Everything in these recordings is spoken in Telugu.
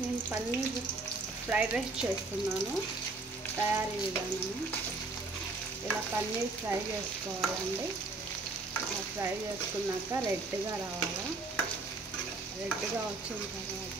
నేను పన్నీర్ ఫ్రైడ్ రైస్ చేస్తున్నాను. తయారీ విధానము ఇలా పన్నీర్ ఫ్రై చేసుకోవాలండి. ఫ్రై చేసుకున్నాక రెడ్గా రావాలా. రెడ్గా వచ్చిన తర్వాత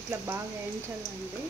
ఇట్లా బాగా వేయించాలండి.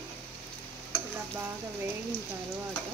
ఇలా బాగా వేగిన తర్వాత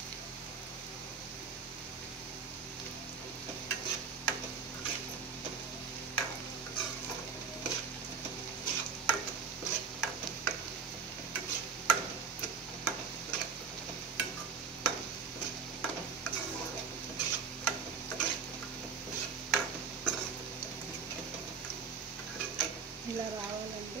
ఇలా రావాలండి.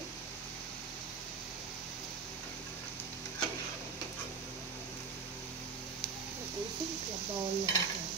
తీసి ఇట్లా బౌల్లో పెట్టాలి.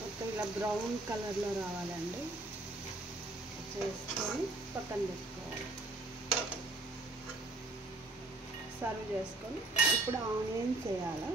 మొత్తం ఇలా బ్రౌన్ కలర్లో రావాలండి. చేసుకొని పక్కన పెట్టుకోవాలి. సర్వ్ చేసుకొని ఇప్పుడు ఆనియన్స్ వేయాలి.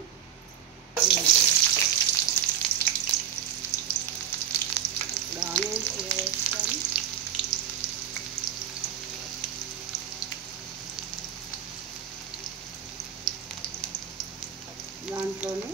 ఇప్పుడు ఆనియన్స్ వేసుకొని దాంట్లోనే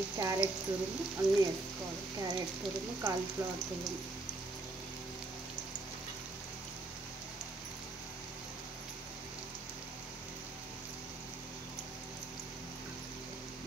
ఈ క్యారెట్ తురుము అన్నీ వేసుకోవాలి. క్యారెట్ తురుము, కాలీఫ్లవర్ తురుము,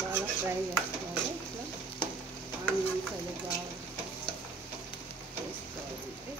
బాగా ఫ్రై చేసుకోవాలి. ఇట్లా ఆనియన్స్ అది బాగా వేసుకోవాలంటే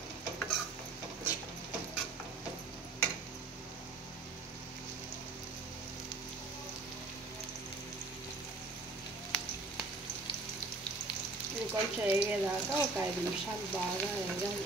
ఇది కొంచెం వేగేదాకా ఒక 5 నిమిషాలు బాగా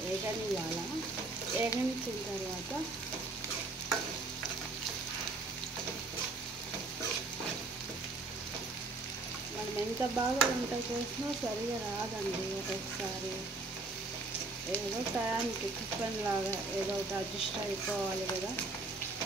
వేగనివ్వాలి. వేగనిచ్చిన తర్వాత మనం ఎంత బాగా వంట చేసినా సరిగా రాదండి. ఒక్కొక్కసారి ఏదో టయానికి టిఫిన్ లాగా ఏదో ఒకటి అడ్జస్ట్ అయిపోవాలి కదా,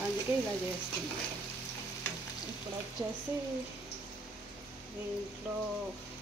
అందుకే ఇలా చేస్తున్నాం. ఇప్పుడు వచ్చేసి దీంట్లో